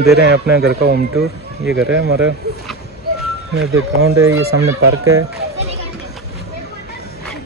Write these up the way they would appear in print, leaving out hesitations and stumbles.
हम दे रहे हैं अपने घर का होम टूर। ये घर है हमारा, ये बैकग्राउंड है, ये सामने पार्क है,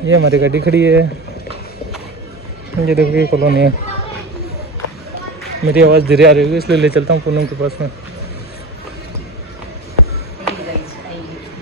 ये हमारी गाड़ी खड़ी है, ये देखो ये कॉलोनी है। मेरी आवाज़ धीरे आ रही होगी इसलिए ले चलता हूँ पूनम के पास में।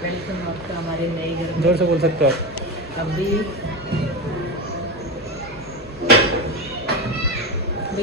वेलकम आपका हमारे नए घर में। जोर से बोल सकते हो आप। अभी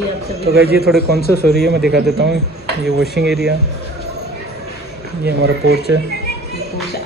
आप सभी तो गाइस ये थोड़ी कॉन्शियस हो रही है, मैं दिखा देता हूँ। ये वॉशिंग एरिया, ये हमारा पोर्च है।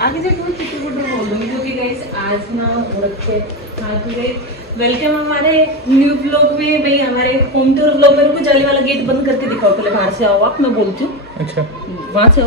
आगे से बोल दूंगी क्योंकि गाइस आज ना औरत के हाँ तो गाइस वेलकम हमारे न्यू ब्लॉग में। भाई हमारे होम टूर ब्लॉग में रुको, जाली वाला गेट बंद करके दिखाओ पहले, बाहर से आओ आप, मैं बोलती हूँ। अच्छा वहाँ से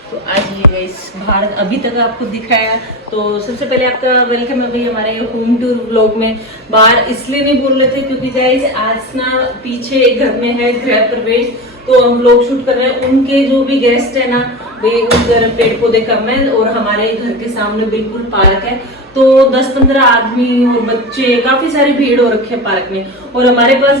तो आज ये गाइस बाहर अभी तक आपको दिखाया, तो सबसे पहले आपका वेलकम है भाई हमारे होम टूर व्लॉग में। बाहर इसलिए नहीं बोल रहे थे क्योंकि गाइस आज ना पीछे घर में है गृह प्रवेश, तो हम लोग शूट कर रहे हैं। उनके जो भी गेस्ट है ना भाई उधर पेड़ पौधे कम है और हमारे घर के सामने बिल्कुल पार्क है, तो 10-15 आदमी और बच्चे काफी सारी भीड़ हो रखी है पार्क में। और हमारे पास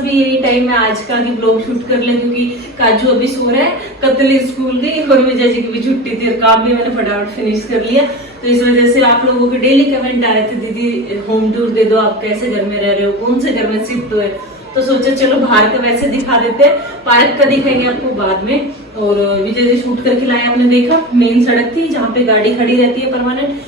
भी यही टाइम है आज का कि ब्लॉग शूट कर ले, क्योंकि काजू अभी सो रहा है, कतली स्कूल गई और विजय जी की भी छुट्टी थी और काम भी मैंने फटाफट फिनिश कर लिया। तो इस वजह से आप लोगों के डेली कमेंट आ रहे थे, दीदी होम टूर दे दो, आप कैसे घर में रह रहे हो, कौन से घर में शिफ्ट हुए। तो सोचा चलो बाहर का वैसे दिखा देते हैं, पार्क का दिखाएंगे आपको बाद में। और विजय जी शूट करके लाए, आपने देखा मेन सड़क थी जहाँ पे गाड़ी खड़ी रहती है परमानेंट,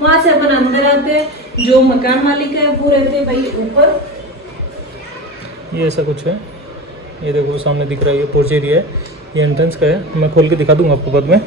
वहां से अपन अंदर आते हैं। जो मकान मालिक है वो रहते हैं भाई ऊपर। ये ऐसा कुछ है, ये देखो सामने दिख रहा है, ये पोर्च एरिया है, ये एंट्रेंस का है। मैं खोल के दिखा दूंगा आपको बाद में।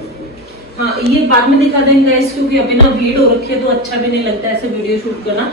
हाँ ये बाद में दिखा देंगे गाइस, क्योंकि अभी ना भीड़ हो रखी है तो अच्छा भी नहीं लगता ऐसे वीडियो शूट करना।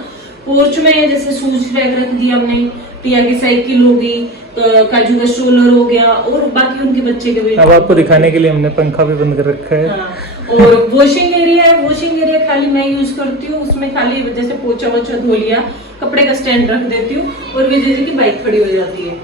पोर्च में जैसे शूज रैक रख दिया हमने, पिया की साइकिल हो गई, तो काजू का स्ट्रोलर हो गया, और बाकी उनके बच्चे के भी। अब आपको दिखाने के लिए हमने पंखा भी बंद कर रखा है। हाँ, और वॉशिंग एरिया है, वॉशिंग एरिया खाली मैं यूज करती हूँ, उसमें खाली जैसे पोछा वोछा धो लिया, कपड़े का स्टैंड रख देती हूँ और विजय जी की बाइक खड़ी हो जाती है।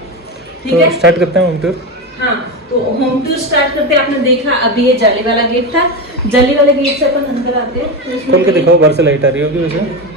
ठीक है, तो स्टार्ट करते हैं होम टूर। हाँ तो होम टूर स्टार्ट करते हैं। आपने देखा अभी ये जाली वाला गेट था, जाली वाले गेट से अपन अंदर आते हैं। तो खोल के दिखाओ, बाहर से लाइट आ रही होगी वैसे।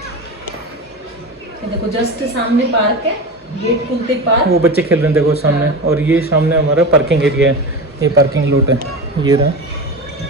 देखो जस्ट सामने पार्क है, गेट खुलते पार्क, वो बच्चे खेल रहे हैं देखो सामने। हाँ। और ये सामने हमारा पार्किंग एरिया है, ये पार्किंग लॉट है, ये रहा,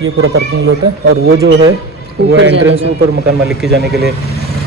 ये पूरा पार्किंग लॉट है। और वो जो है वो एंट्रेंस ऊपर मकान मालिक के जाने के लिए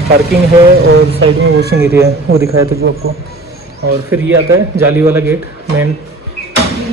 पार्किंग है, और साइड में वॉशिंग एरिया है, वो दिखाया था जो आपको। और फिर ये आता है जाली वाला गेट, मेन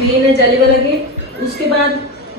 है जाली वाला गेट। उसके बाद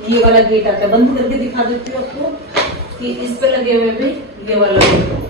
ये वाला गेट आता है, बंद करके दिखा देती हूँ आपको कि इस पे लगे हुए भी ये वाला गेट।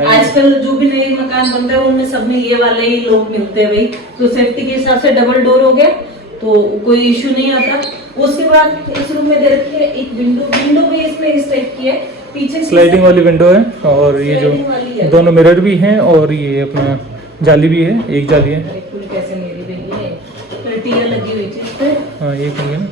आजकल जो भी नए मकान बन रहे हैं उनमें सब में ये वाले ही लोग मिलते हैं भाई, तो सेफ्टी के हिसाब से डबल डोर हो गया तो कोई इश्यू नहीं आता। उसके बाद इस रूम में दे रखी है एक विंडो, विंडो भी इसमें इस टाइप की है, पीछे स्लाइडिंग वाली विंडो है, और ये जो दोनों मिरर भी हैं, और ये अपना जाली भी है, एक जाली है। कैसे मेरी भाई है, टीयर लगी हुई थी इस पे। हाँ ये खुल गया ना,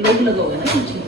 लोग लगा हुआ है ना पीछे,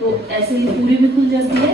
तो ऐसे ही पूरी भी खुल जाती है।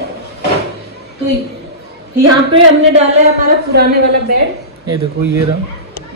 तो यहाँ पे हमने डाला है हमारा पुराने वाला बेड, ये देखो ये रहा,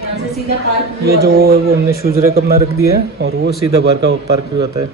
यहाँ से सीधा पार्क। ये जो वो हमने शूज रैक अपना रख दिया है, और वो सीधा बाहर का पार्क भी होता है।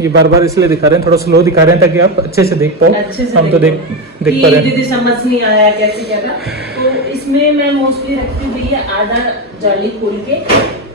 ये बार बार इसलिए दिखा रहे हैं, थोड़ा स्लो दिखा रहे हैं ताकि आप अच्छे से देख पाओ। हम तो देख पा रहे हैं। दीदी समझ नहीं आया कैसे क्या था। तो इसमें मैं मोस्टली रखती हूँ भैया आधा जाली खोल के।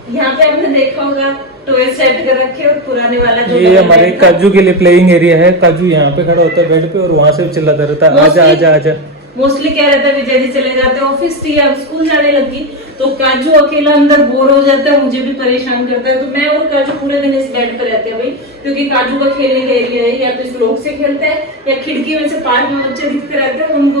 यहाँ पे आपने देखा होगा टॉय सेट कर रखे और पुराने वाला जो ये हमारे काजू के लिए प्लेइंग एरिया है। काजू यहाँ पे खड़ा होता है बेड पे, और वहाँ से चिल्लाता रहता है आजा आजा आजा। मोस्टली क्या रहता है विजय जी चले जाते हैं ऑफिस थी, अब स्कूल जाने लगी, तो काजू अकेला अंदर बोर हो जाता है, मुझे भी परेशान करता है। तो मैं और काजू पूरे दिन इस बेड पर रहते हैं भाई, क्योंकि काजू का खेलने का एरिया है, या तो इस लोग से खेलता है या खिड़की में से पार्क में बच्चे दिखते रहते हैं, उनको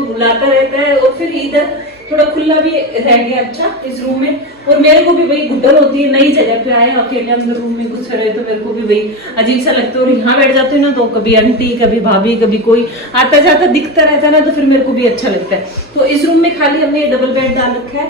बुलाता रहता है। और फिर इधर थोड़ा खुला भी रह गया अच्छा इस रूम में। और मेरे को भी भाई घुटन होती है, नई जगह पे आए अकेले अंदर रूम में घुस रहे, तो मेरे को भी भाई अजीब सा लगता है। और यहाँ बैठ जाते हैं ना तो कभी आंटी कभी भाभी कभी कोई आता जाता दिखता रहता है ना, तो फिर मेरे को भी अच्छा लगता है। तो इस रूम में खाली हमने डबल बेड डाल रखा है।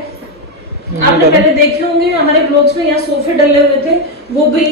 आपने पहले देखे होंगे हमारे ब्लॉग्स में, यहाँ सोफे डले हुए थे, वो भी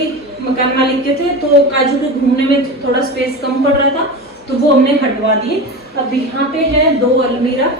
मकान मालिक के थे, तो काजू के घूमने में थोड़ा स्पेस कम पड़ रहा था तो वो हमने हटवा दिए। अब यहाँ पे है 2 अलमीरा,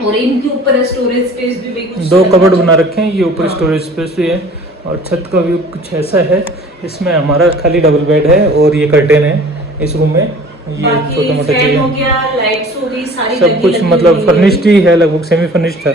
और इनके ऊपर स्टोरेज स्पेस भी कुछ 2 कबर्ड बना रखे हैं, ये ऊपर स्टोरेज स्पेस भी है। और छत का व्यू कुछ ऐसा है, इसमें हमारा खाली डबल बेड है, और ये कर्टेन है इस रूम में। ये छोटे मोटे चीजें हो गया, लाइट्स हो गई, सारी सब कुछ मतलब फर्निश्ड ही है, लगभग सेमी फर्निश्ड था।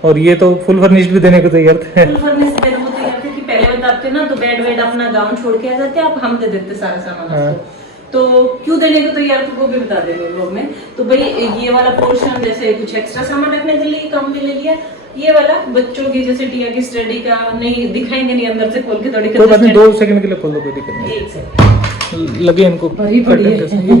और ये तो फुल फर्निश्ड भी देने को तैयार थे। फुल फर्निश्ड देने को तैयार थे कि पहले बता आते ना तो बेड वेड अपना गाउन छोड़ के आ जाते, आप हम दे देते सारा सामान हाँ। आपको। तो क्यों देने को तैयार थे वो भी बता देंगे लोग में। तो भाई ये वाला पोर्शन जैसे कुछ एक्स्ट्रा सामान रखने के लिए काम में ले लिया, ये वाला बच्चों की जैसे टिया की स्टडी का नहीं दिखाएंगे, नहीं अंदर से खोल के थोड़ी कोई बात नहीं, 2 सेकंड के लिए खोल दो, कोई दिक्कत नहीं। एक सेकंड लगे इनको बड़ी बड़ी है। curtain जैसे, ये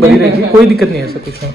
बड़ी रहेगी, कोई दिक्कत नहीं है, ऐसा कुछ नहीं।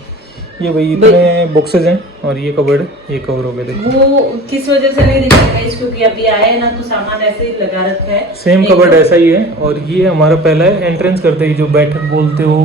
ये भाई इतने बॉक्सेज हैं और ये कवर्ड, ये कवर हो गए देखो। वो किस वजह से नहीं दिखा गाइस, क्योंकि अभी आए ना तो सामान ऐसे ही लगा रखा है। सेम कवर्ड ऐसा ही है। और ये हमारा पहला है एंट्रेंस करते ही, जो बैठक बोलते हो,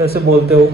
ऐसे बोलते हो,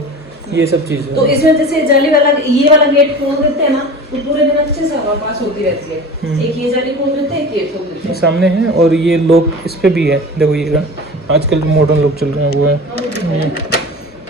ये सब चीजें। तो इसमें जैसे जाली वाला ये वाला गेट खोल देते हैं ना तो पूरे दिन अच्छे से हवा पास होती रहती है। एक ये जाली खोल देते हैं, एक ये खोल देते हैं। सामने है और ये लॉक इस पे भी है, देखो ये आजकल मॉडर्न लोग चल रहे हैं वो है,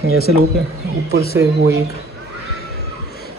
ये ऐसे लॉक है ऊपर से, वो एक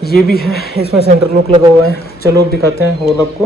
ये भी है, इसमें सेंटर लॉक लगा हुआ है। चलो अब दिखाते हैं हॉल आपको।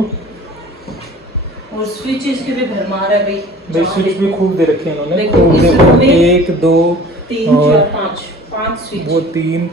और स्विचेस के भी भरमार है भाई, स्विच भी खूब दे रखे हैं इन्होंने, देखो, खूब इस देखो, रूम में 1 2 3 और 4 5 स्विच, वो 3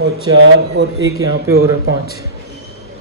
और 4 और एक यहाँ पे और है 5।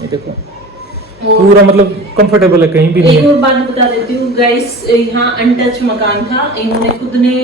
ये देखो पूरा मतलब कंफर्टेबल है, कहीं भी नहीं एक है। और बात बता देती हूँ गाइस, यहाँ अनटच मकान था, इन्होंने खुद ने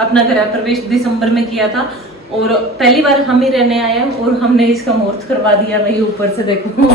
अपना गृह प्रवेश दिसंबर में किया था और पहली बार हम ही रहने आए हैं और हमने इसका मुहूर्त करवा दिया भाई। ऊपर से देखो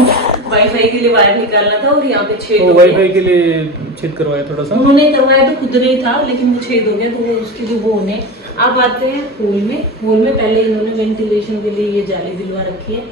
वाईफाई के लिए वायर निकालना था और यहाँ पे छेद तो हो वाईफाई गया। के लिए छेद करवाया थोड़ा सा, उन्होंने करवाया तो खुद नहीं था, लेकिन वो छेद हो गया तो वो उसकी जो वो होने। अब आते हैं हॉल में। हॉल में पहले इन्होंने वेंटिलेशन के लिए ये जाली दिलवा रखी है,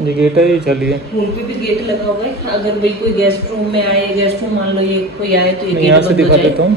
ये गेट है, ये चलिए हॉल पे भी गेट लगा हुआ है। अगर भाई कोई गेस्ट रूम में आए, गेस्ट रूम मान लो ये कोई आए तो ये मैं गेट यहाँ से बंद हो दिखा जाए। देता हूँ।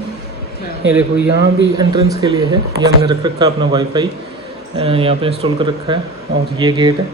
हाँ। ये देखो यहाँ भी एंट्रेंस के लिए है, ये हमने रख रखा अपना वाईफाई यहाँ पे इंस्टॉल कर रखा है। और ये गेट है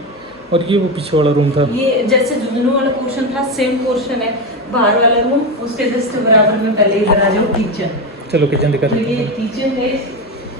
और ये वो पीछे वाला रूम था, ये जैसे जुगनू वाला पोर्शन था सेम पोर्शन है। बाहर वाला रूम उसके जस्ट बराबर में पहले इधर आ जाओ किचन। चलो किचन दिखा तो देते ये हैं। किचन है,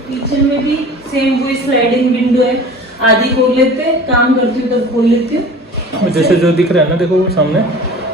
किचन में भी सेम वही स्लाइडिंग विंडो है, आधी खोल लेते हैं, काम करती हूँ तब खोल लेती हूँ। और जैसे जो दिख रहा है ना देखो वो सामने,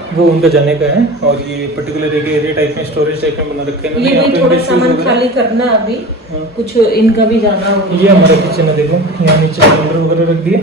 वो उनका जाने का है। और ये पर्टिकुलर एक एरिया टाइप में, स्टोरेज टाइप में बना रखे हैं ये यहाँ भी पे थोड़ा डिशेस सामान वगैरह। खाली करना अभी, हाँ। कुछ इनका भी जाना होगा। ये हमारा किचन है, देखो यहाँ नीचे सिलेंडर वगैरह रख दिए।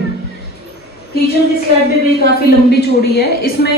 किचन की स्लैब भी काफी लंबी चौड़ी है। इसमें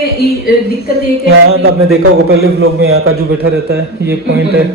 दिक्कत ये है यहाँ तो आपने देखा होगा पहले व्लॉग में, यहाँ काजू बैठा रहता है, ये पॉइंट है।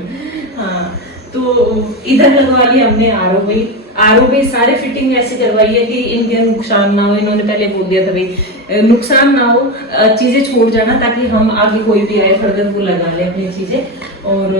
हाँ, तो इधर लगवा लिया हमने आरओ भाई सारे फिटिंग ऐसे करवाई है कि इनके नुकसान ना हो। इन्होंने पहले बोल दिया था भाई नुकसान ना हो, चीजें छोड़ जाना ताकि हम आगे कोई भी आए फर्दर वो लगा ले अपनी चीजें। और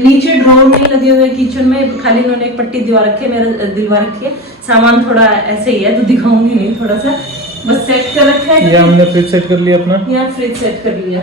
नीचे ड्रॉर नहीं लगे हुए किचन में, खाली इन्होंने एक पट्टी दिलवा रखी है। सामान थोड़ा ऐसे ही है तो दिखाऊंगी नहीं, थोड़ा सा बस सेट कर रखा है। ये हमने फ्रिज सेट कर लिया अपना, यहाँ फ्रिज सेट कर लिया।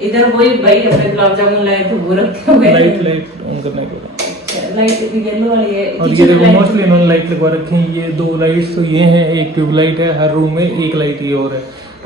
इधर वही भाई अपने गुलाब जामुन लाए थे वो रखे हुए हैं। लाइट ऑन करने के बाद। लाइट येलो वाली है। और ये देखो मोस्टली इन्होंने लाइट लगवा रखी है। ये 2 लाइट्स तो ये हैं, एक ट्यूबलाइट है हर रूम में, एक लाइट ये और है।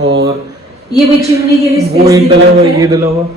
और ये भी चिमनी के लिए वो एक डला हुआ स्पेस है, ये डला हुआ,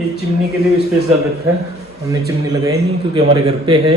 ये चिमनी के लिए स्पेस डाल रखा है। हमने चिमनी लगाई नहीं क्योंकि हमारे घर पे है,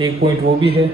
एक पॉइंट वो भी है।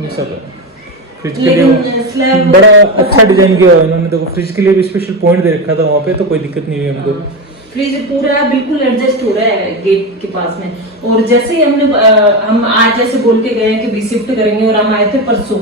ये सब है। फ्रिज के लिए स्लैब बड़ा अच्छा डिजाइन किया हुआ है इन्होंने, देखो फ्रिज के लिए भी स्पेशल पॉइंट दे रखा था वहाँ पे, तो कोई दिक्कत नहीं हुई हमको। फ्रिज पूरा बिल्कुल एडजस्ट हो रहा है गेट के पास में। और जैसे ही हम आज जैसे बोल के गए कि भी शिफ्ट करेंगे और हम आए थे परसों,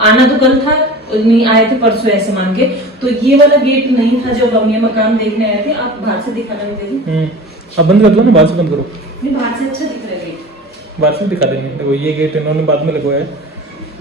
आना तो कल था, नहीं आए थे परसों ऐसे मान के। तो ये वाला गेट नहीं था जब हम ये मकान देखने आए थे। आप बाहर से दिखाना मुझे, अब बंद कर दो ना, बाहर से बंद करो। नहीं बाहर से अच्छा दिख रहा है गेट, बाहर से दिखा देंगे। देखो ये गेट इन्होंने बाद में लगवाया है।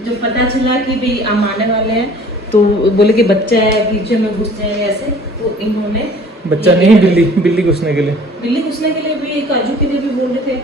जब पता चला कि भाई हम आने वाले हैं तो बोले कि बच्चा है किचन में घुस जाएंगे ऐसे, तो इन्होंने बच्चा नहीं, बिल्ली घुसने के लिए, बिल्ली घुसने के लिए भी, काजू के लिए भी बोल रहे थे।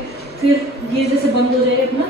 फिर ये जैसे बंद हो जाएगा अपना,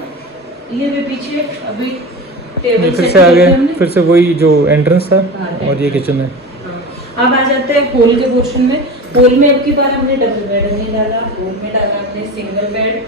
ये भी पीछे अभी ये टेबल फिर सेट से आ किया गए, हमने। फिर से वही जो एंट्रेंस था हाँ, और ये किचन है। हाँ। अब आ जाते हैं हॉल के पोर्शन में। हॉल में अब की बार हमने डबल बेड नहीं डाला, हॉल में डाला हमने सिंगल बेड,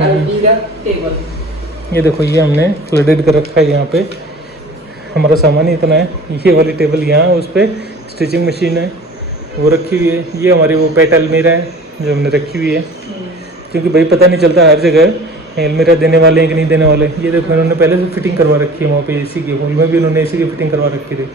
अलमीरा, टेबल। ये देखो ये हमने फ्लडेड कर रखा है। यहाँ पे हमारा सामान ही इतना है। ये वाली टेबल यहाँ, उस पर स्टिचिंग मशीन है वो रखी हुई है। ये हमारी वो पेट अलमीरा है जो हमने रखी हुई है, क्योंकि भाई पता नहीं चलता हर जगह अलमीरा देने वाले हैं कि नहीं देने वाले। ये देखो इन्होंने पहले से फिटिंग करवा रखी है वहाँ पे एसी की, हॉल में भी इन्होंने एसी की फिटिंग करवा रखी थी,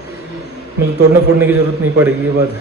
मतलब तोड़ने फोड़ने की जरूरत नहीं पड़ेगी। ये बात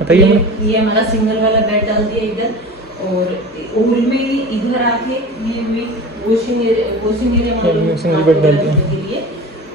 बताइए हमें। ये हमारा सिंगल वाला बेड डाल दिया इधर, और हॉल में ही इधर आके ये भी वॉशिंग एरिया सिंगल बेड डाल दिया। के लिए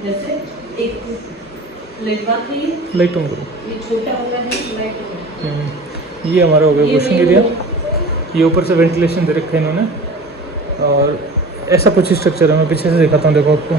जैसे एक लाइट बात है, लाइट ऑन करो। ये छोटा वाला है लाइट। ये हमारा हो गया वॉशिंग एरिया। ये ऊपर से वेंटिलेशन दे रखा है इन्होंने। और ऐसा कुछ स्ट्रक्चर है, मैं पीछे से दिखाता हूँ, देखो आपको।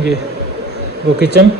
ये वो किचन,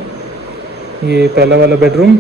ये पहला वाला बेडरूम,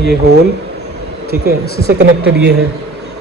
ये हॉल, ठीक है। इसी से कनेक्टेड ये है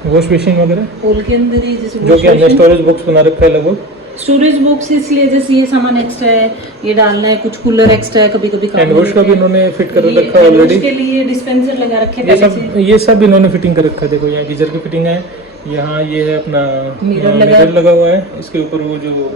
वॉश बेसिन वगैरह, हॉल के अंदर ही जैसे जो कि हमने स्टोरेज बॉक्स बना रखा है लगभग। स्टोरेज बॉक्स इसलिए जैसे ये सामान एक्स्ट्रा है, ये डालना है, कुछ कूलर एक्स्ट्रा है, कभी कभी हैंड वॉश का भी इन्होंने फिट कर रखा है ऑलरेडी। के लिए डिस्पेंसर लगा रखे हैं। ये सब इन्होंने फिटिंग कर रखा है। देखो यहाँ गीजर की फिटिंग है, यहाँ ये है अपना मिरर लगा हुआ है। इसके ऊपर वो जो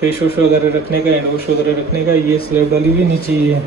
फेस वॉश वगैरह रखने का, हैंड वॉश वगैरह रखने का, ये स्लैब डाली हुई है नीचे। ये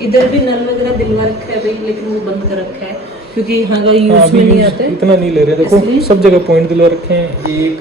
इधर भी नल वगैरह दिलवा रखा है भाई, लेकिन वो बंद कर रखा है क्योंकि यहाँ का यूज में नहीं आता है, इतना नहीं ले रहे। देखो सब जगह पॉइंट दिलवा रखे हैं, 1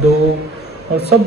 2 और सब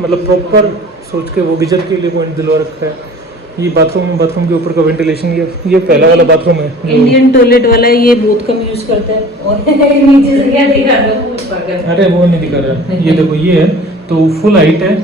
मतलब प्रॉपर सोच के वो गीजर के लिए पॉइंट दिलवा रखा है। ये बाथरूम के ऊपर का वेंटिलेशन, ये पहला वाला बाथरूम है, इंडियन टॉयलेट वाला है, ये बहुत कम यूज करता है। और नीचे से क्या दिखा रहा है? अरे वो नहीं दिखा रहा, ये देखो ये है तो फुल हाइट है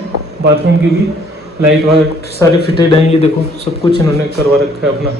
बाथरूम की भी, लाइट वाइट सारे फिटेड हैं। ये देखो सब कुछ इन्होंने करवा रखा है अपना,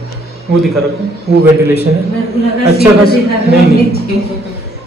वो दिखा रखा है, वो वेंटिलेशन है। अच्छा खासा नहीं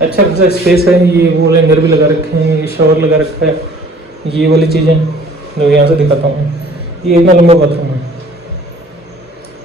अच्छा खासा स्पेस है। ये वो हैंगर भी लगा रखे हैं, ये शावर लगा रखा है, ये वाली चीज़ें जो यहाँ से दिखाता हूँ। ये इतना लंबा बाथरूम है,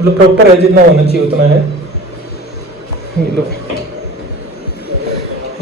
मतलब प्रॉपर है, जितना होना चाहिए उतना है। ये लो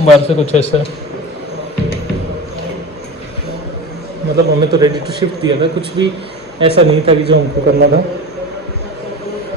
बाहर से कुछ ऐसा है, मतलब हमें तो रेडी टू शिफ्ट दिया था, कुछ भी ऐसा नहीं था कि जो हमको करना था।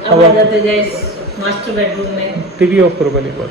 अब आ जाते हैं मास्टर बेडरूम में। टीवी ऑफ करो पहले एक बार।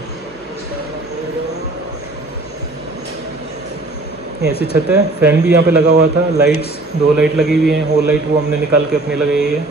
ऐसी छत है, फैन भी यहाँ पे लगा हुआ था, लाइट्स 2 लाइट लगी हुई हैं, वो लाइट वो हमने निकाल के अपनी लगाई है,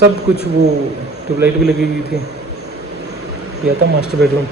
सब कुछ। वो ट्यूबलाइट भी लगी हुई थी। यह था मास्टर बेडरूम।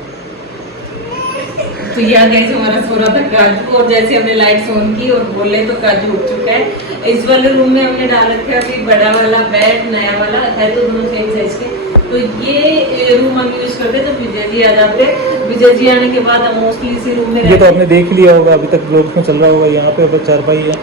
तो यहाँ गए हमारा सो रहा था काजू, और जैसे हमने लाइट्स ऑन की और बोले तो काजू उठ चुका है। इस वाले रूम में हमने डाल रखा है अभी बड़ा वाला बेड, नया वाला है तो दोनों सेम साइज के। तो ये रूम हम यूज करते हैं, तो विजय जी आ जाते हैं। विजय जी आने के बाद हम मोस्टली इसी रूम में ये तो आपने देख लिया होगा, अभी तक ब्लॉग में चल रहा होगा। यहाँ पे अब 4 है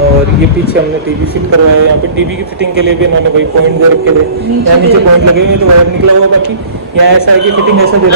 और ये पीछे हमने टीवी फिट करवाया है। यहाँ पे टीवी की फिटिंग के लिए भी इन्होंने वही पॉइंट दे रखे थे, यहाँ नीचे पॉइंट लगे हुए तो वायर निकला हुआ। बाकी यहाँ ऐसा है कि फिटिंग ऐसा दे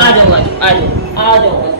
आ जाओ।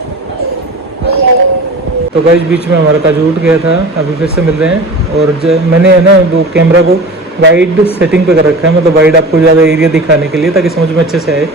तो गाइस बीच में हमारा काजू उठ गया था, अभी फिर से मिल रहे हैं। और मैंने है ना वो कैमरा को वाइड सेटिंग पे कर रखा है, मतलब वाइड आपको ज़्यादा एरिया दिखाने के लिए, ताकि समझ में अच्छे से आए।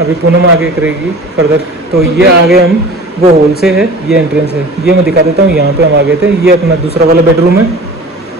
अभी पूनम आगे करेगी फर्दर। तो ये आगे हम वो हॉल से है, ये एंट्रेंस है, ये मैं दिखा देता हूँ। यहाँ पे हम आ गए थे, ये अपना दूसरा वाला बेडरूम है।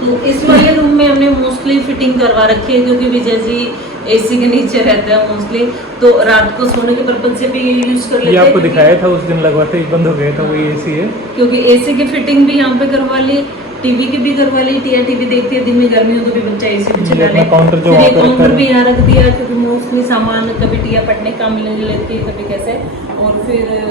तो इस वाले रूम में हमने मोस्टली फिटिंग करवा रखी है, क्योंकि विजय जी एसी के नीचे रहता है मोस्टली, तो रात को सोने के पर्पज से भी ये यूज कर लेते हैं। ये आपको दिखाया था उस दिन, लगवाते ही बंद हो गया था, वही एसी है। क्योंकि एसी की फिटिंग भी यहाँ पे करवा ली, टीवी की भी करवा ली। टिया टीवी देखती है दिन में, गर्मी हो तो भी बच्चा एसी भी चला ले। काउंटर भी यहाँ रख दिया, क्योंकि मोस्टली सामान कभी टिया पढ़ने काम में लेती है, कभी कैसे, और फिर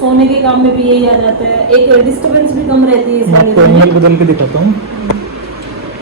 सोने के काम में भी यही आ जाता है। एक डिस्टर्बेंस भी कम रहती है इस वाले रूम में। बदल के दिखाता हूँ।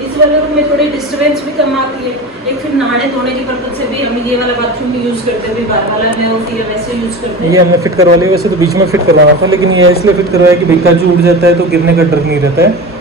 इस वाले रूम में थोड़ी डिस्टर्बेंस भी कम आती है। एक फिर नहाने धोने के पर्पज से भी हम ये वाला बाथरूम भी यूज करते हैं, बार वाला में होती है वैसे यूज करते हैं। ये हमने फिट करवा लिया, वैसे तो बीच में फिट करवाना था, लेकिन ये इसलिए फिट करवाया कि भाई काजू उड़ जाता है तो गिरने का डर नहीं रहता है।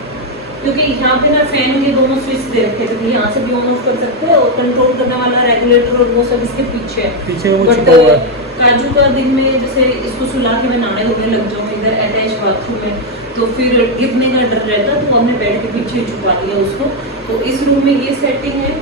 क्योंकि यहाँ पे ना फैन के दोनों स्विच दे रखे थे, यहाँ से भी ऑन ऑफ कर सकते हैं, और कंट्रोल करने वाला रेगुलेटर और वो सब इसके पीछे है। वो बट छिपा हुआ है। काजू का दिन में जैसे इसको सुला के मैं नहाने धोने लग जाऊँ इधर अटैच बाथरूम में, तो फिर गिरने का डर रहता, तो हमने बेड के पीछे छुपा दिया उसको। तो इस रूम में ये सेटिंग है,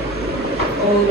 और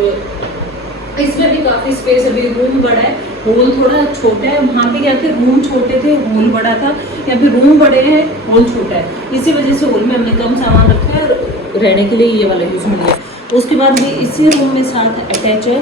इसमें भी काफी स्पेस। अभी रूम बड़ा है, हॉल थोड़ा छोटा है। वहाँ पे क्या थे, रूम छोटे थे, हॉल बड़ा था। यहाँ पे रूम बड़े हैं, हॉल छोटा है, इसी वजह से हॉल में हमने कम सामान रखा है और रहने के लिए ये वाला यूज मिल गया। उसके बाद भी इसी रूम में साथ अटैच है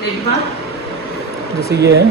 लेट बाथ, जैसे ये है,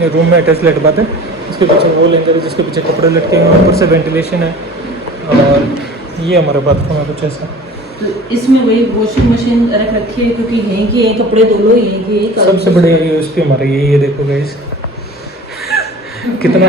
ये रूम में अटैच लेट बात है। इसके पीछे वॉल हैंगर है, जिसके पीछे कपड़े लटके हुए हैं, ऊपर से वेंटिलेशन है। और ये हमारा बाथरूम है कुछ ऐसा। तो इसमें वही वॉशिंग मशीन रख रखी है, क्योंकि यहीं की यही कपड़े धो लो, यहीं की यही। सबसे बड़े यूएसपी हमारा ये देखो गाइस, कितना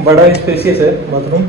बड़ा स्पेसियस है बाथरूम।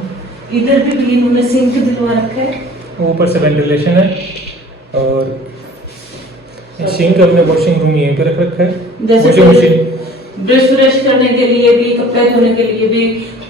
इधर भी इन्होंने सिंक दिलवा रखा है, ऊपर से वेंटिलेशन है। और सिंक अपने वॉशिंग रूम यहीं पे रख रखा है, वॉशिंग मशीन। ब्रश व्रश करने के लिए भी, कपड़े धोने के लिए भी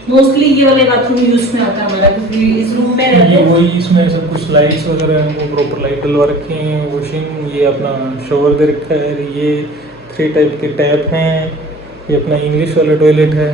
मोस्टली ये वाले बाथरूम यूज में आता है हमारा, क्योंकि इस रूम में रहते हैं। वही इसमें सब कुछ लाइट्स वगैरह हैं, वो प्रॉपर लाइट डलवा रखी हैं। वॉशिंग, ये अपना शॉवर दे रखा है। ये 3 टाइप के टैप हैं, ये अपना इंग्लिश वाला टॉयलेट है,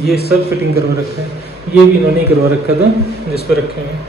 ये सब फिटिंग करवा रखा है। ये भी इन्होंने ही करवा रखा था जिस पर रखे हैं,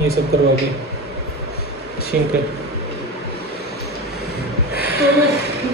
ये सब करवा के सिंक है। तो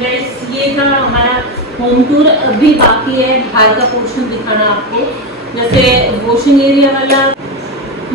गाइस ये था हमारा होम टूर। अभी बाकी है बाहर का पोर्शन दिखाना आपको, जैसे वॉशिंग एरिया वाला।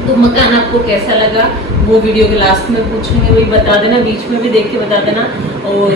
तो मकान आपको कैसा लगा वो वीडियो के लास्ट में पूछेंगे, वही बता देना, बीच में भी देख के बता देना। और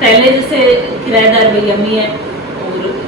पहले जैसे किराएदार भाई अम्मी है,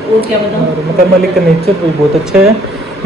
और क्या बताऊँ, और मकान मालिक का नेचर भी बहुत अच्छा है।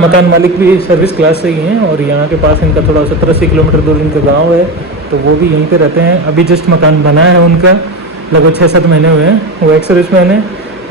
मकान मालिक भी सर्विस क्लास से ही हैं और यहाँ के पास इनका थोड़ा 70-80 किलोमीटर दूर इनका गांव है, तो वो भी यहीं पे रहते हैं। अभी जस्ट मकान बना है उनका, लगभग 6-7 महीने हुए हैं। वो एक्स सर्विसमैन है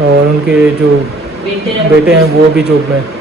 और उनके जो बेटे हैं वो भी जॉब में।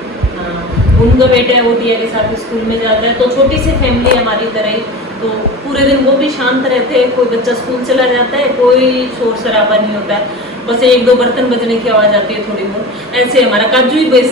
उनका बेटा है वो दिया के साथ स्कूल में जाता है, तो छोटी सी फैमिली हमारी तरह ही। तो पूरे दिन वो भी शांत रहते हैं, कोई बच्चा स्कूल चला जाता है, कोई शोर शराबा नहीं होता है, बस 1-2 बर्तन बजने की आवाज़ आती है थोड़ी बहुत। ऐसे हमारा काजू ही बस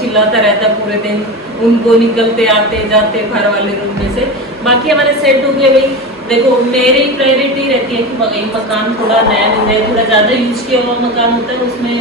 चिल्लाता रहता है पूरे दिन, उनको निकलते आते जाते घर वाले रूम में से। बाकी हमारे सेट हो गया भाई। देखो मेरी प्रायोरिटी रहती है कि भाई मकान थोड़ा नया मिल जाए, थोड़ा ज़्यादा यूज किया हुआ मकान होता है उसमें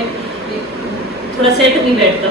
थोड़ा सेट नहीं बैठता,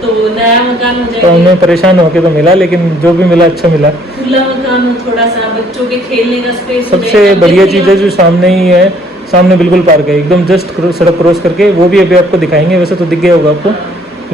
तो नया मकान हो जाए। तो हमें परेशान होके तो मिला, लेकिन जो भी मिला अच्छा मिला। खुला मकान हो, थोड़ा सा बच्चों के खेलने का स्पेस। सबसे बढ़िया चीज़ है जो सामने ही है, सामने बिल्कुल पार्क है एकदम, जस्ट सड़क क्रॉस करके। वो भी अभी आपको दिखाएंगे, वैसे तो दिख गया होगा आपको,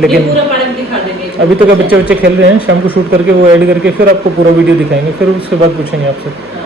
लेकिन पूरा पार्क दिखा देंगे। अभी तो क्या बच्चे खेल रहे हैं, शाम को शूट करके वो ऐड करके फिर आपको पूरा वीडियो दिखाएंगे, फिर उसके बाद पूछेंगे आपसे।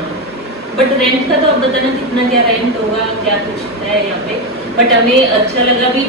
बट रेंट का तो आप बताना कितना क्या रेंट होगा, क्या कुछ है यहाँ पे। बट हमें अच्छा लगा भी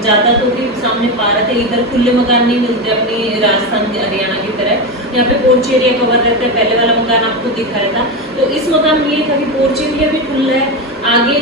ज़्यादा तो कि सामने पार्क है, इधर खुले मकान नहीं मिलते अपनी राजस्थान हरियाणा की तरह। यहाँ पे पोर्च एरिया कवर रहता है, पहले वाला मकान आपको दिखाया था। तो इस मकान में ये था कि पोर्च एरिया भी खुला है, आगे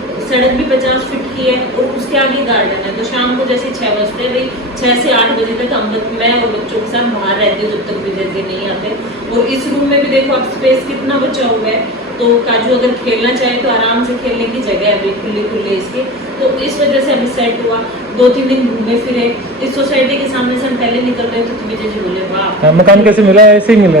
सड़क भी 50 फीट की है और उसके आगे गार्डन है। तो शाम को जैसे 6 बजते हैं भाई, 6 से 8 बजे तक मैं और बच्चों के साथ बाहर रहते जब तक विजय जी नहीं आते। और इस रूम में भी देखो आप स्पेस कितना बचा हुआ है, तो काजू अगर खेलना चाहे तो आराम से खेलने की जगह है, खुले इसके। तो इस वजह से हमें सेट हुआ, 2-3 दिन घूमे फिरे। इस सोसाइटी के सामने से हम पहले निकल रहे थे तो विजय जी बोले वाह मकान कैसे मिला, ऐसे ही मिला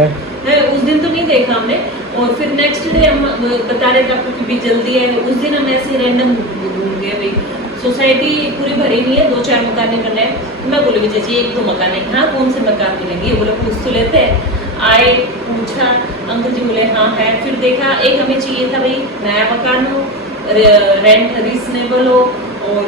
है। उस दिन तो नहीं देखा हमने, और फिर नेक्स्ट डे हम बता रहे थे आपको कि भी जल्दी है, उस दिन हम ऐसे रैंडम घूम गए भाई। सोसाइटी पूरी भरी नहीं है, 2-4 मकान बने हैं। तो मैं बोली विजय जी 1-2 मकान है, हाँ कौन से मकान मिलेंगे, बोले पूछ तो लेते हैं। आए पूछा, अंकल जी बोले हाँ है। फिर देखा, एक हमें चाहिए था भाई नया मकान हो, रेंट रीजनेबल हो, और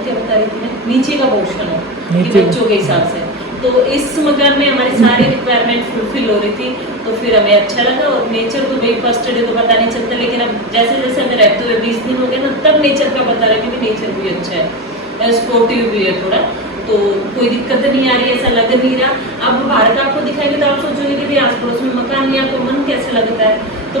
क्या बता रही थी मैं, नीचे का पोर्शन हो कि बच्चों के हिसाब से। तो इस मकान में हमारी सारी रिक्वायरमेंट फुलफिल हो रही थी, तो फिर हमें अच्छा लगा। और नेचर तो भाई फर्स्ट डे तो पता नहीं चलता, लेकिन अब जैसे जैसे हमें रहते हुए 20 दिन हो गए ना, तब नेचर का पता लगा कि नेचर भी अच्छा है, स्पोर्टिव भी है थोड़ा, तो कोई दिक्कत नहीं आ रही है, ऐसा लग नहीं रहा। अब बाहर का आपको दिखाएंगे तो आप सोचोगे कि आस पड़ोस में मकान नहीं, आपको मन कैसे लगता है। तो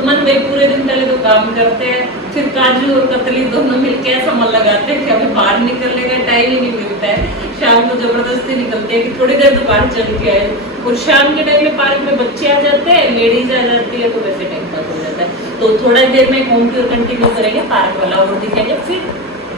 मन भाई पूरे दिन पहले तो काम करते हैं, फिर काजू और कतली दोनों मिलकर ऐसा मन लगाते हैं कि हमें बाहर निकलने का टाइम ही नहीं मिलता है। शाम को जबरदस्ती निकलते हैं कि थोड़ी देर तो बाहर चल के आए, और शाम के टाइम में पार्क में बच्चे आ जाते हैं, लेडीज आ जाती है, तो वैसे टाइम पास हो जाता है। तो थोड़ा देर में होम टूर कंटिन्यू करेंगे, पार्क वाला और दिखाएंगे, फिर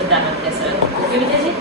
बताना कैसा लगा। ओके विजय जी।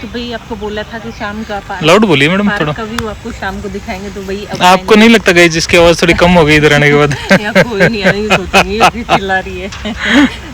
तो भाई आपको बोला था कि शाम का पार्क, लाउड बोलिए मैडम थोड़ा, का व्यू आपको शाम को दिखाएंगे। तो भाई आपको नहीं लगता गाइस जिसकी आवाज थोड़ी कम हो गई इधर आने के बाद? कोई नहीं आने की सोचेंगे, ये चिल्ला रही है।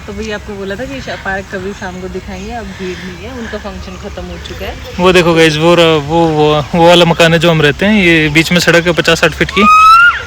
तो भाई आपको बोला था कि पार्क कभी शाम को दिखाएंगे, अब भीड़ नहीं है, उनका फंक्शन खत्म हो चुका है। वो देखो गाइस, वो वाला मकान है जो हम रहते हैं, ये बीच में सड़क है 50-60 फीट की,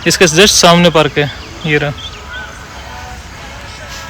इसके जस्ट सामने पार्क है। ये रहा,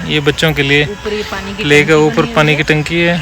ये बच्चों के लिए ऊपर ये पानी की लेकर ऊपर पानी की टंकी है,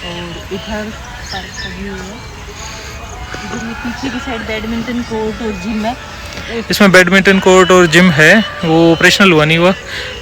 और इधर पार्क का व्यू है। इधर ये पीछे की साइड बैडमिंटन कोर्ट और जिम है। इसमें बैडमिंटन कोर्ट और जिम है, वो ऑपरेशनल हुआ नहीं हुआ।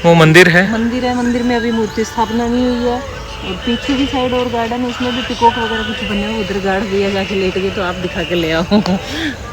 वो मंदिर है, मंदिर में अभी मूर्ति स्थापना नहीं हुई है। और पीछे की साइड और गार्डन है, उसमें भी पिकॉक वगैरह कुछ बने हुए। उधर गार्ड भैया जाके लेट गए, तो आप दिखा के ले आओ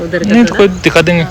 उधर नहीं तो कोई दिखा देंगे।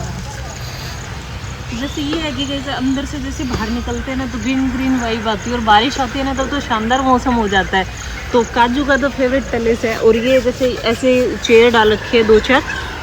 जैसे ये है कि जैसे अंदर से जैसे बाहर निकलते हैं ना, तो ग्रीन वाइब आती है, और बारिश आती है ना तब तो शानदार मौसम हो जाता है। तो काजू का तो फेवरेट पैलेस है, और ये जैसे ऐसे चेयर डाल रखे है 2-4,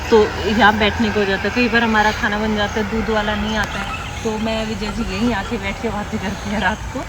तो यहाँ बैठने को हो जाता है। कई बार हमारा खाना बन जाता है, दूध वाला नहीं आता है, तो मैं विजय जी यहीं आके बैठ के बातें करती हैं रात को।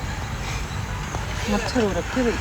मच्छर हो रखे भाई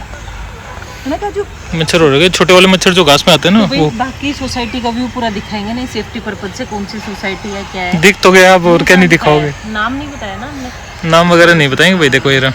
है ना काजू, मच्छर हो रहे, छोटे वाले मच्छर जो घास में आते हैं ना, तो वो। बाकी सोसाइटी का व्यू पूरा दिखाएंगे नहीं, सेफ्टी पर्पज से, कौन सी सोसाइटी है क्या है। दिख तो गया, आप और क्या नहीं दिखाओगे? नाम नहीं बताया ना हमने, नाम वगैरह नहीं बताएंगे भाई। देखो ये रहा,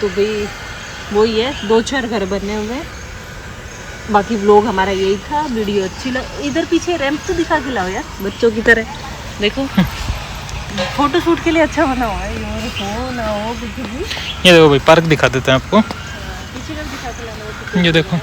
तो भाई वही है, 2-4 घर बनने हुए हैं। बाकी व्लॉग हमारा यही था। वीडियो अच्छी लग, इधर पीछे रैंप तो दिखा के लाओ यार बच्चों की तरह, देखो फोटो शूट के लिए अच्छा बना हुआ है। ये हो ना हो कुछ भी। ये देखो भाई पार्क दिखा देते हैं आपको, पीछे का दिखा के लाना। ये देखो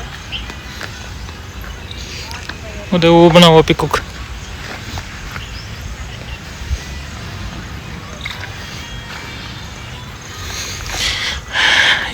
उधर वो बना हुआ पिकॉक।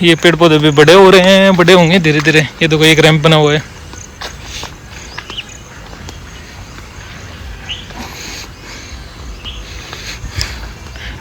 ये पेड़ पौधे भी बड़े हो रहे हैं, बड़े होंगे धीरे धीरे। ये देखो एक रैंप बना हुआ है।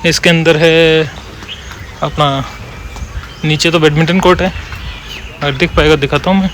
इसके अंदर है अपना, नीचे तो बैडमिंटन कोर्ट है, अगर दिख पाएगा दिखाता हूँ मैं।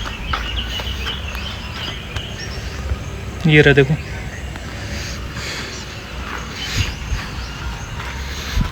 ये रहा देखो,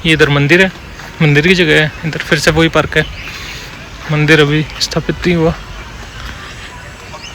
ये इधर मंदिर है, मंदिर की जगह है। इधर फिर से वही पार्क है, मंदिर अभी स्थापित नहीं हुआ।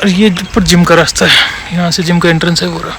और ये ऊपर जिम का रास्ता है, यहाँ से जिम का एंट्रेंस है पूरा।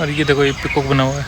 और ये देखो ये पिकॉक बना हुआ है।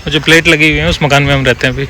और जो प्लेट लगी हुई है उस मकान में हम रहते हैं अभी।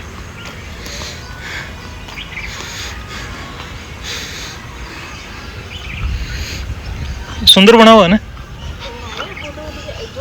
सुंदर बना हुआ है ना। जो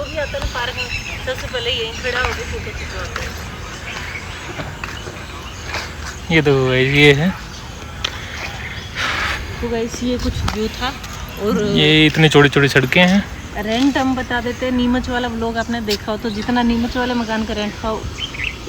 भी आता है ना पार्क में, सबसे पहले यहीं खड़ा होकर फोटो खिंचवाते हैं। ये देखो ये है, तो गाइस ये कुछ व्यू था। और ये इतनी छोटी छोटी सड़कें हैं। रेंट हम बता देते हैं, नीमच वाला व्लॉग आपने देखा हो तो जितना नीमच वाले मकान का रेंट था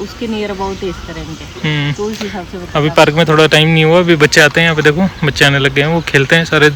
उसके नियर अबाउट इसका रेंट है, तो उस हिसाब से बता। अभी पार्क में थोड़ा टाइम नहीं हुआ, अभी बच्चे आते हैं यहाँ पे, देखो बच्चे आने लग गए हैं, वो खेलते हैं सारे।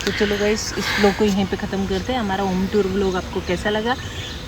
तो चलो गाइस इस व्लॉग को यहीं पे ख़त्म करते हैं। हमारा होम टूर व्लॉग आपको कैसा लगा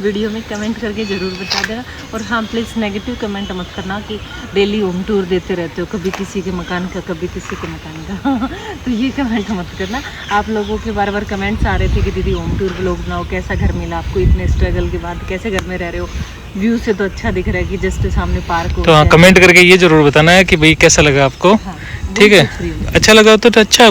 वीडियो में कमेंट करके ज़रूर बता देना। और हाँ प्लीज़ नेगेटिव कमेंट मत करना कि डेली होम टूर देते रहते हो, कभी किसी के मकान का कभी किसी के मकान का तो ये कमेंट मत करना। आप लोगों के बार बार कमेंट्स आ रहे थे कि दीदी होम टूर व्लॉग बनाओ, कैसा घर मिला आपको इतने स्ट्रगल के बाद, कैसे घर में रह रहे हो, व्यू से तो अच्छा दिख रहा है कि जस्ट सामने पार्क हो। तो हाँ कमेंट करके ये जरूर बताना है कि भाई कैसा लगा आपको। हाँ, ठीक है, अच्छा लगा तो अच्छा,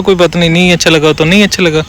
कोई बात नहीं, नहीं अच्छा लगा तो नहीं अच्छा लगा,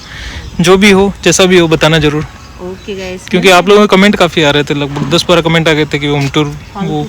जो भी हो जैसा भी हो बताना जरूर। ओके गाइस, क्योंकि आप लोगों के कमेंट काफ़ी आ रहे थे, लगभग 10-12 कमेंट आ गए थे कि होम टूर, वो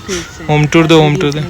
होम टूर दो, होम टूर दो।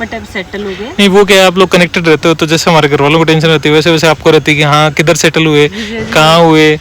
बट अब सेटल हो गए। नहीं वो क्या है, आप लोग कनेक्टेड रहते हो तो जैसे हमारे घर वालों को टेंशन रहती है वैसे वैसे आपको रहती है कि हाँ किधर सेटल हुए, कहाँ हुए,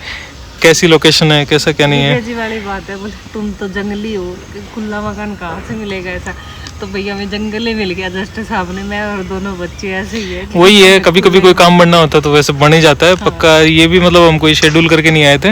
कैसी लोकेशन है, कैसा क्या नहीं है। जी वाली बात है, बोले तुम तो जंगली हो, खुला मकान कहाँ से मिलेगा ऐसा। तो भैया हमें जंगल ही मिल गया जस्ट सामने, मैं और दोनों बच्चे ऐसे ही है। वही है, कभी कभी कोई काम बढ़ना होता है तो वैसे बन ही जाता है पक्का। ये भी मतलब हम कोई शेड्यूल करके नहीं आए थे,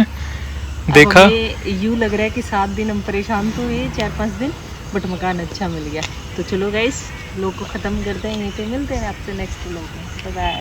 देखा। यूँ लग रहा है कि 7 दिन हम परेशान तो हुए, 4-5 दिन, बट मकान अच्छा मिल गया। तो चलो गाइस लोग को ख़त्म करते हैं, यहीं पे मिलते हैं आपसे नेक्स्ट व्लॉग में। बाय।